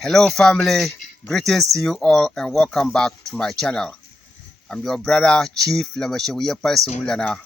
Hello family, greetings to you all and welcome back to my channel. I'm your brother Chief Lamashewiyepal,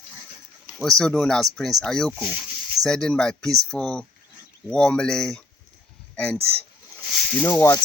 also known as Prince Ayoko, sending my peaceful, warmly, and you know what,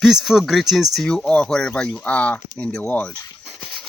peaceful greetings to you all wherever you are in the world.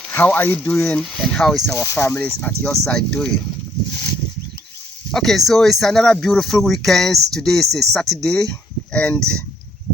How are you doing and how is our families at your side doing? Okay, so it's another beautiful weekend. Today is a Saturday and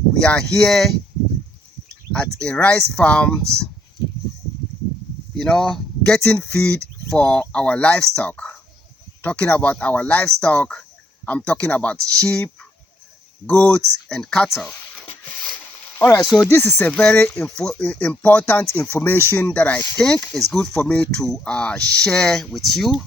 we are here at a rice farms, getting feed for our livestock. Talking about our livestock, I'm talking about sheep, goats, and cattle. All right, so this is a very important information that I think is good for me to share with you,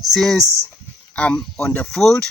since I'm on the field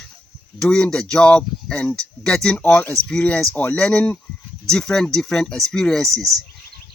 doing the job and getting all experience or learning different experiences.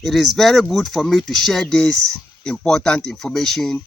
It is very good for me to share this important information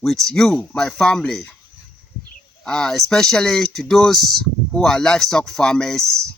with you, my family, especially to those who are livestock farmers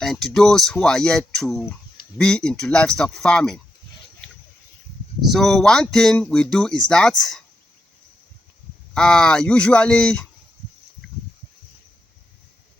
and to those who are yet to be into livestock farming. So one thing we do is that usually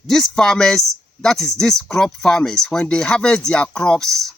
these farmers, that is these crop farmers, when they harvest their crops,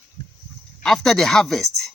after the harvest,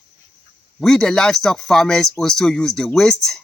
we the livestock farmers also use the waste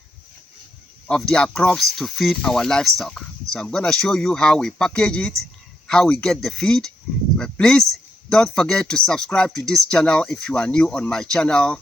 of their crops to feed our livestock. So I'm going to show you how we package it, how we get the feed. But please don't forget to subscribe to this channel if you are new on my channel,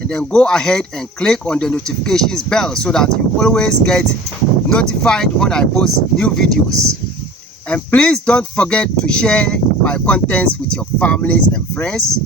and then go ahead and click on the notifications bell so that you always get notified when I post new videos. And please don't forget to share my contents with your families and friends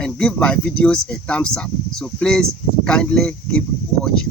and give my videos a thumbs up. So please kindly keep watching.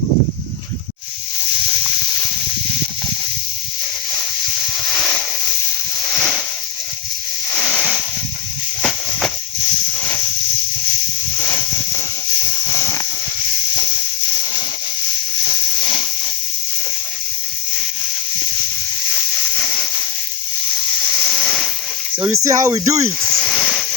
So you see how we do it.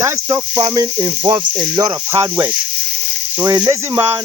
Livestock farming involves a lot of hard work. So a lazy man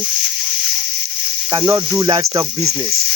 cannot do livestock business.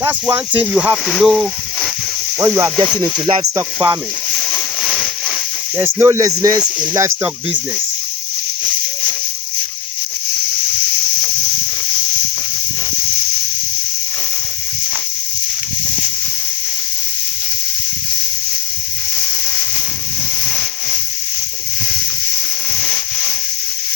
That's one thing you have to know when you are getting into livestock farming. There's no laziness in livestock business.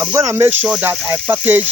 I'm going to make sure that I package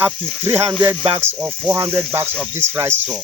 up to 300 bags or 400 bags of this rice straw.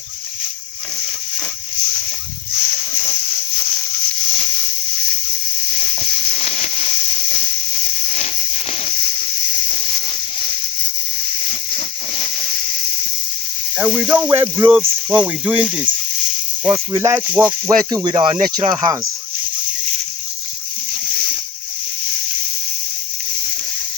And we don't wear gloves when we're doing this, because we like working with our natural hands.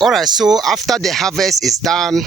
All right, so after the harvest is done,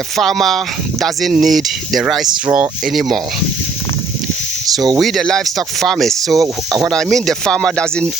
the farmer doesn't need the rice straw anymore. So we the livestock farmers, so what I mean by the farmer doesn't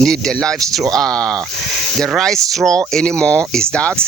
need the the rice straw anymore is that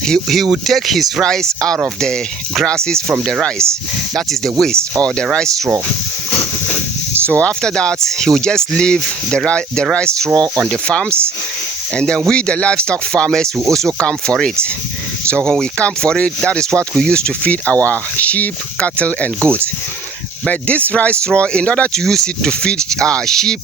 he would take his rice out of the grasses from the rice, that is the waste or the rice straw. So after that, he will just leave the rice straw on the farms, and then we the livestock farmers will also come for it. So when we come for it, that is what we use to feed our sheep, cattle and goats. But this rice straw, in order to use it to feed sheep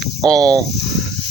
or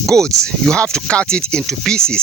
goats, you have to cut it into pieces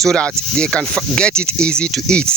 so that they can get it easy to eat.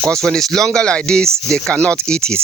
Because when it's longer like this, they cannot eat it.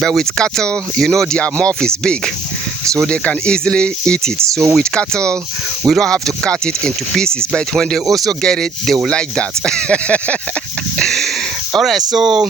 But with cattle, you know, their mouth is big, so they can easily eat it. So with cattle, we don't have to cut it into pieces, but when they also get it, they will like that. All right, so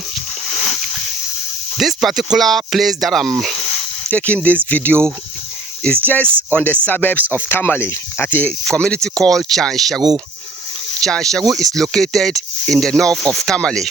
this particular place that I'm taking this video is just on the suburbs of Tamale at a community called Chanshago. Chanshago is located in the north of Tamale,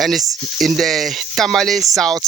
and it's in the Tamale South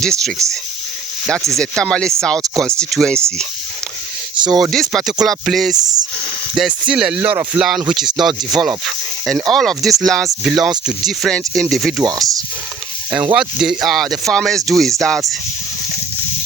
district. That is the Tamale South constituency. So this particular place, there's still a lot of land which is not developed, and all of this lands belongs to different individuals. And what the farmers do is that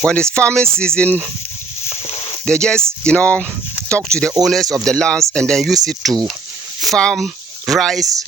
when it's farming season, they just, you know, talk to the owners of the lands and then use it to farm rice,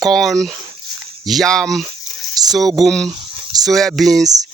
corn, yam, sorghum, soya beans,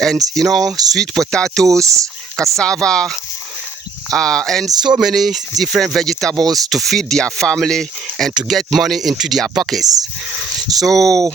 and, you know, sweet potatoes, cassava, and so many different vegetables to feed their family and to get money into their pockets. So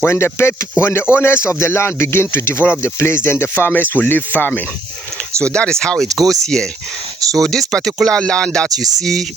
when the owners of the land begin to develop the place, then the farmers will leave farming. So that is how it goes here. So this particular land that you see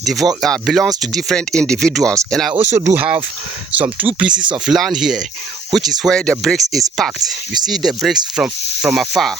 belongs to different individuals, and I also do have some 2 pieces of land here, which is where the bricks is packed. You see the bricks from afar.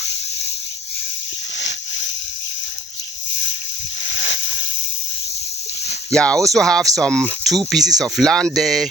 Yeah, I also have some 2 pieces of land there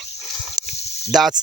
that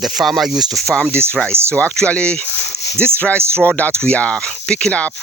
the farmer used to farm this rice. So actually, this rice straw that we are picking up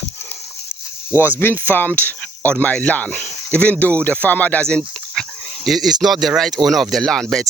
was being farmed on my land, even though the farmer is not the right owner of the land, but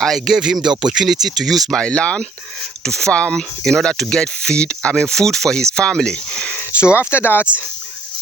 I gave him the opportunity to use my land to farm in order to get food for his family. So after that,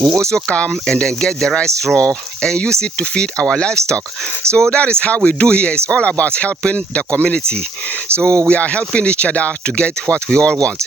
we'll also come and then get the rice straw and use it to feed our livestock. So that is how we do here. It's all about helping the community. So we are helping each other to get what we all want.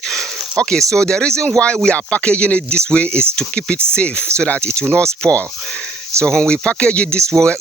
Okay, so the reason why we are packaging it this way is to keep it safe so that it will not spoil. So when we package it this way,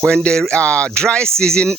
when the dry season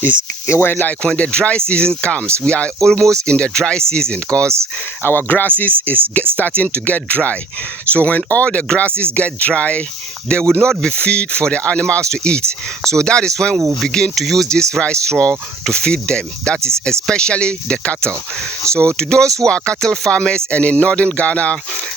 when the dry season comes, we are almost in the dry season because our grasses is starting to get dry. So when all the grasses get dry, there would not be feed for the animals to eat. So that is when we will begin to use this rice straw to feed them. That is especially the cattle. So to those who are cattle farmers and in northern Ghana,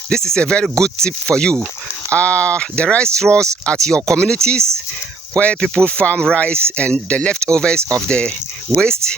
this is a very good tip for you. The rice straws at your communities where people farm rice and the leftovers of the waste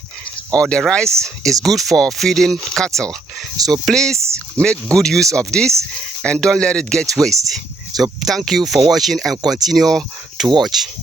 or the rice is good for feeding cattle. So please make good use of this and don't let it get waste. So thank you for watching and continue to watch.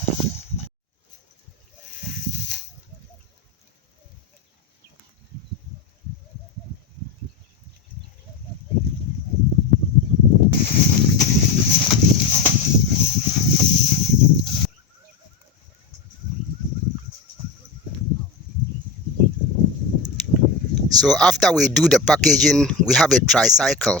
So after we do the packaging, we have a tricycle.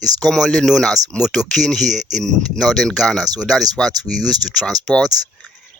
It's commonly known as motokin here in northern Ghana. So that is what we use to transport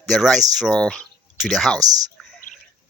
the rice straw to the house.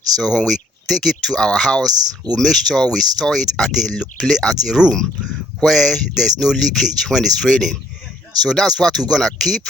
So when we take it to our house, we'll make sure we store it at a room where there's no leakage when it's raining. So that's what we're gonna keep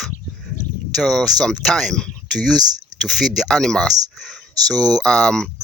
till some time to use to feed the animals. So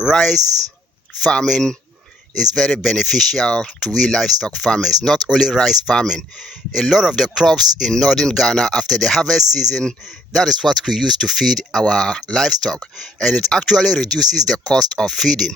rice farming is very beneficial to we livestock farmers, not only rice farming. A lot of the crops in northern Ghana, after the harvest season, that is what we use to feed our livestock, and it actually reduces the cost of feeding.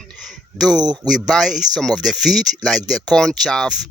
Though we buy some of the feed like the corn chaff,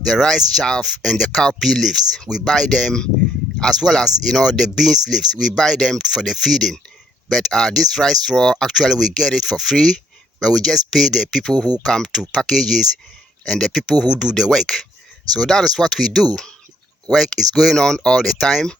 the rice chaff, and the cowpea leaves, we buy them, as well as the beans leaves, we buy them for the feeding. But this rice straw, actually we get it for free, but we just pay the people who come to package it and the people who do the work. So that is what we do. Work is going on all the time,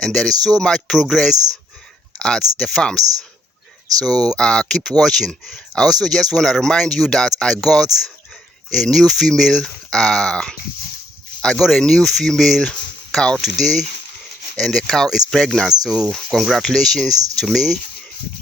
and there is so much progress at the farms. So keep watching. I also just want to remind you that I got a new female cow today, and the cow is pregnant. So congratulations to me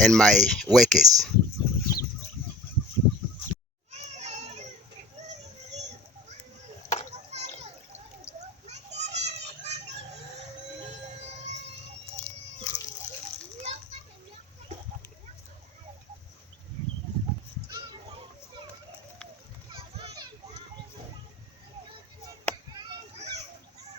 and my workers.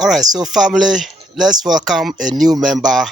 All right, so family, let's welcome a new member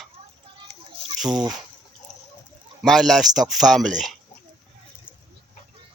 to my livestock family.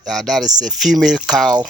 Yeah, that is a female cow.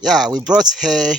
Yeah, we brought her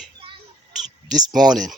this morning.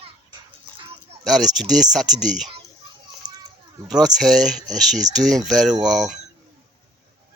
That is today, Saturday. We brought her and she's doing very well.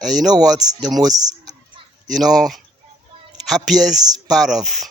And you know what? The most, happiest part of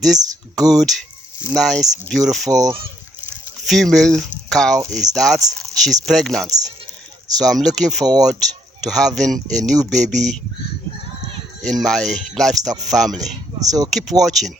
this good, nice, beautiful female cow is that she's pregnant. So I'm looking forward to having a new baby in my livestock family. So keep watching.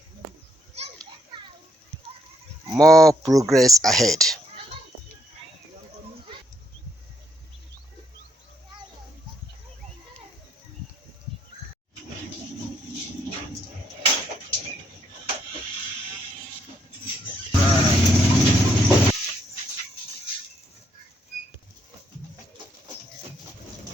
More progress ahead.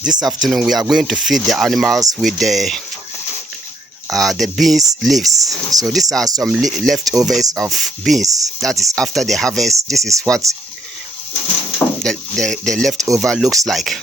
This afternoon we are going to feed the animals with the beans leaves. So these are some leftovers of beans. That is after the harvest. This is what the leftover looks like.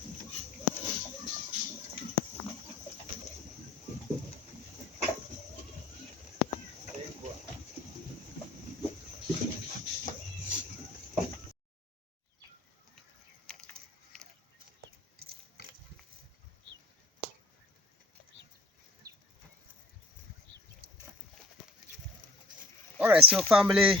All right, so family,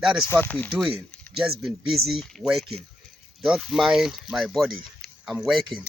that is what we're doing. Just been busy working. Don't mind my body. I'm working.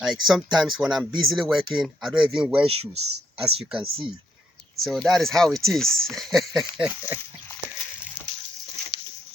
Like sometimes when I'm busily working, I don't even wear shoes, as you can see. So that is how it is.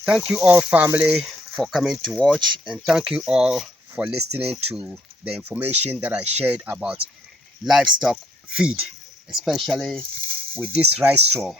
Thank you all, family, for coming to watch, and thank you all for listening to the information that I shared about livestock feed, especially with this rice straw.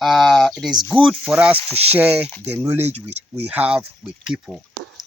It is good for us to share the knowledge we have with people,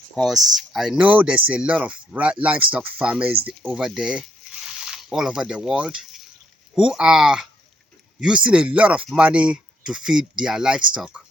because I know there's a lot of livestock farmers over there, all over the world, who are using a lot of money to feed their livestock.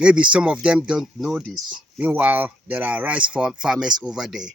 Maybe some of them don't know this. Meanwhile, there are rice farmers over there.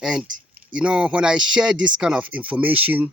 And, you know, when I share this kind of information,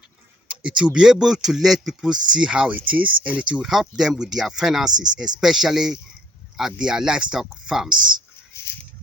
it will be able to let people see how it is, and it will help them with their finances, especially at their livestock farms.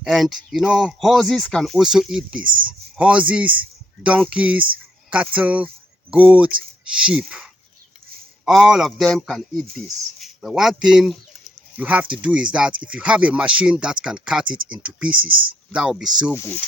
And, you know, horses can also eat this. Horses, donkeys, cattle, goats, sheep. All of them can eat this. But one thing you have to do is that if you have a machine that can cut it into pieces, that would be so good.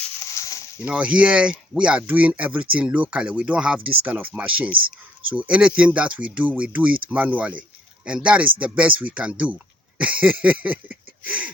You know, here we are doing everything locally. We don't have this kind of machines. So anything that we do it manually. And that is the best we can do.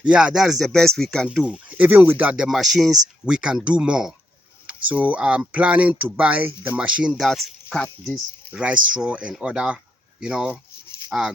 Yeah, that is the best we can do. Even without the machines, we can do more. So I'm planning to buy the machine that cut this rice straw and other, you know,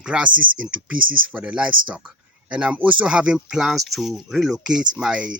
grasses into pieces for the livestock. And I'm also having plans to relocate my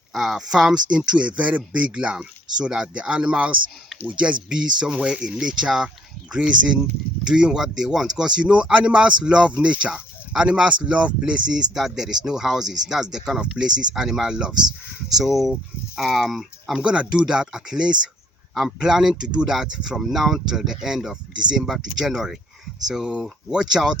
farms into a very big land, so that the animals will just be somewhere in nature, grazing, doing what they want. Because, you know, animals love nature. Animals love places that there is no houses. That's the kind of places animal loves. So I'm gonna do that. At least I'm planning to do that from now till the end of December to January. So watch out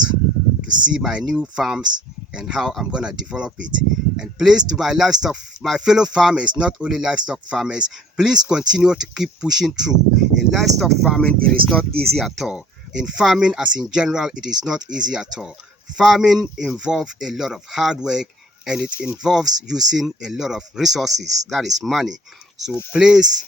to see my new farms and how I'm gonna develop it. And please, to my livestock, my fellow farmers, not only livestock farmers, please continue to keep pushing through. In livestock farming, it is not easy at all. In farming, as in general, it is not easy at all. Farming involves a lot of hard work, and it involves using a lot of resources, that is money. So please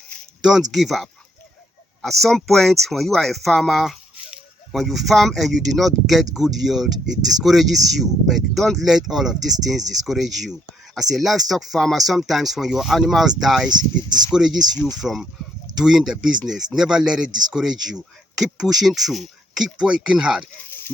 don't give up. At some point, when you are a farmer, when you farm and you do not get good yield, it discourages you. But don't let all of these things discourage you. As a livestock farmer, sometimes when your animals dies, it discourages you from doing the business. Never let it discourage you. Keep pushing through. Keep working hard.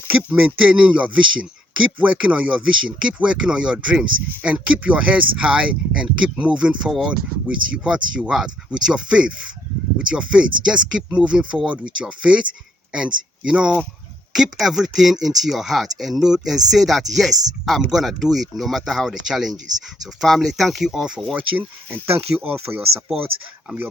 Keep maintaining your vision. Keep working on your vision. Keep working on your dreams. And keep your heads high and keep moving forward with what you have, with your faith. With your faith. Just keep moving forward with your faith. And, you know, keep everything into your heart and know and say that, yes, I'm gonna do it no matter how the challenge is. So family, thank you all for watching, and thank you all for your support. I'm your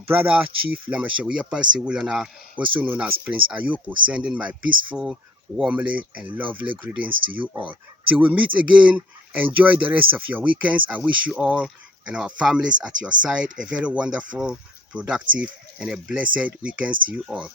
brother, Chief Lamashewiyapal Siwulana, also known as Prince Ayoko, sending my peaceful, warmly and lovely greetings to you all. Till we meet again, enjoy the rest of your weekends. I wish you all and our families at your side a very wonderful, productive and a blessed weekends to you all.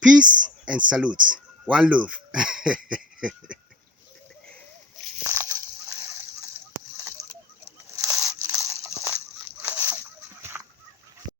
Peace and salute. One love.